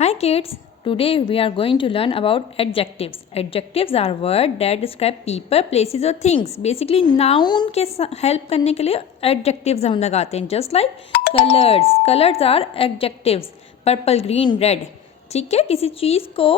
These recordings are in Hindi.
Hi kids, today we are going to learn about adjectives. Adjectives are words that describe people, places or things. Basically noun के help करने के लिए adjectives हम लगाते हैं. Just like colors. Colors are adjectives. Purple, green, red. ठीक है, किसी चीज़ को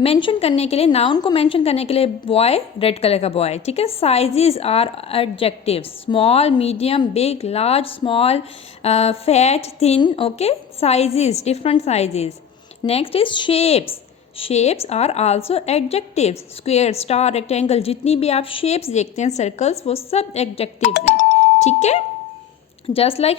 मेंशन करने के लिए, नाउन को मेंशन करने के लिए बॉय, रेड कलर का बॉय. ठीक है. Sizes are adjectives. Small, medium, big, large, small, fat, thin. Okay. Sizes, different sizes. Next is shapes. Shapes are also adjectives. Square, star, rectangle, जितनी भी आप शेप्स देखते हैं, सर्कल्स, वो सब एडजेक्टिव्स हैं. ठीक है. Just like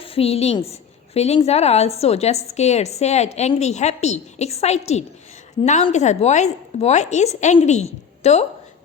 feelings. Feelings are also just scare, sad, angry, happy, excited. Noun के साथ बॉय इज एंग्री, तो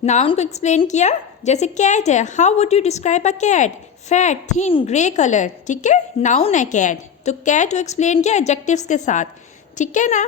नाउन को एक्सप्लेन किया. जैसे कैट है, how would you describe a cat? Fat, thin, grey colour. ठीक है. नाउन है कैट, तो कैट को एक्सप्लेन किया एडजेक्टिव्स के साथ. ठीक है ना.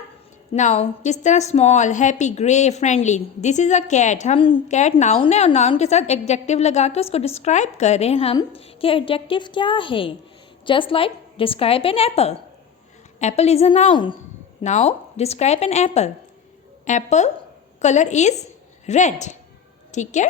नाउ किस तरह small, happy, grey, friendly. This is a cat. हम कैट नाउन है और नाउन के साथ एडजेक्टिव लगा के उसको डिस्क्राइब कर रहे हैं हम कि एडजेक्टिव क्या है. Just like describe an apple. Apple is a noun. Now describe an apple. Apple colour is red. ठीक है.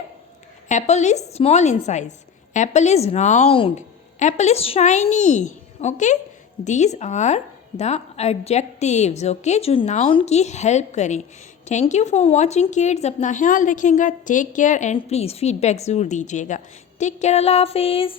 Apple is small in size. Apple is round. Apple is shiny. Okay. These are the adjectives. Okay, जो नाउन की हेल्प करें. Thank you for watching kids. अपना ख्याल रखेंगे. Take care and please feedback ज़रूर दीजिएगा. Take care. अल्लाह हाफिज़.